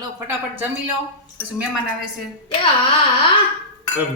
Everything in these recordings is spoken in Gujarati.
હાલો ફટાફટ જમી લો, પછી મહેમાન આવે છે.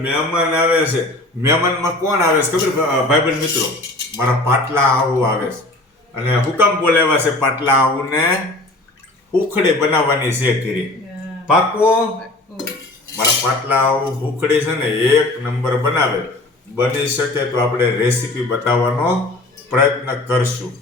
મહેમાન આવે છે. મહેમાનમાં કોણ આવે છે ખબર ભાઈબંધ મિત્રો? મારા પાટલા આવું આવે છે. અને હુકમ બોલાવ્યા છે પાટલા આવું ને ઉખડી બનાવવાની છે કરી. પાકો મારા પાટલા આવું ઉખડી છે ને એક નંબર બનાવે. બની શકે તો આપણે રેસીપી બતાવવાનો પ્રયત્ન કરશું.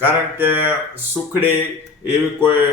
કારણ કે સુખડી એવી કોઈ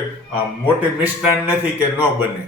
મોટી મિષ્ટાન નથી કે ન બને.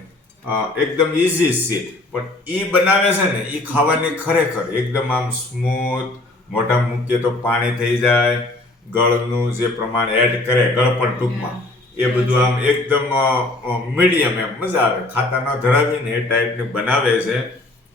એકદમ ઇઝી છે. પણ એ બનાવે છે ને એ ખાવાની ખરેખર એકદમ આમ સ્મૂથ, મોઢા મૂકીએ તો પાણી થઈ જાય, ગળનું જે પ્રમાણ એડ કરે, ગળ પણ ટૂંકમાં એ બધું આમ એકદમ મીડિયમ એમ મજા આવે. ખાતા ન ધરાવીને એ ટાઈપની બનાવે છે.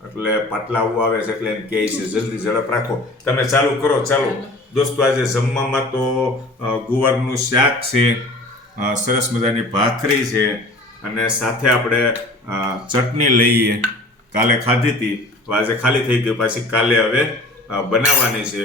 એટલે પાટલા આવું આવે છે એટલે એમ કહે છે જલ્દી ઝડપ રાખો. તમે ચાલુ કરો. ચાલો દોસ્તો, આજે જમવામાં તો ગુવારનું શાક છે, સરસ મજાની ભાખરી છે, અને સાથે આપણે ચટણી લઈએ. કાલે ખાધી હતી તો આજે ખાલી થઈ ગઈ, પાછી કાલે હવે બનાવવાની છે.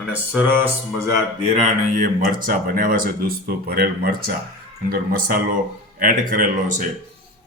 અને સરસ મજા દેરાણીએ મરચાં બનાવ્યા છે દોસ્તો, ભરેલ મરચાં, અંદર મસાલો એડ કરેલો છે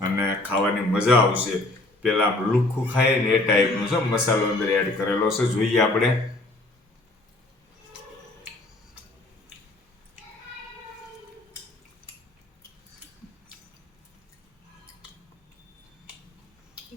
અને ખાવાની મજા આવશે. પેલા આમ લુખ્ખું ખાઈએ ને એ ટાઈપનું છે, મસાલો અંદર એડ કરેલો છે. જોઈએ આપણે.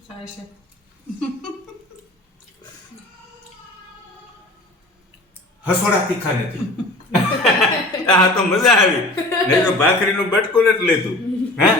થાય છે. હસોડા તીખા નથી. હા તો મજા આવી. નહીં તો ભાખરીનું બટકું નથી લીધું. હે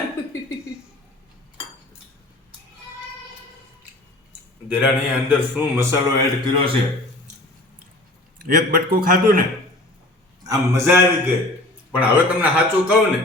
દેરાણીએ અંદર શું મસાલો એડ કર્યો છે, એક બટકું ખાધું ને આમ મજા આવી ગઈ. પણ હવે તમને સાચું કહું ને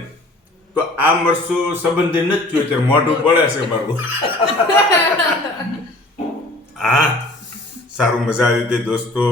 તો આ મરચું સંબંધી નથી થયું, ત્યારે મોઢું બળે છે મારું. હા સારું, મજા આવી ગઈ દોસ્તો.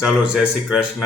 ચાલો, જય શ્રી કૃષ્ણ.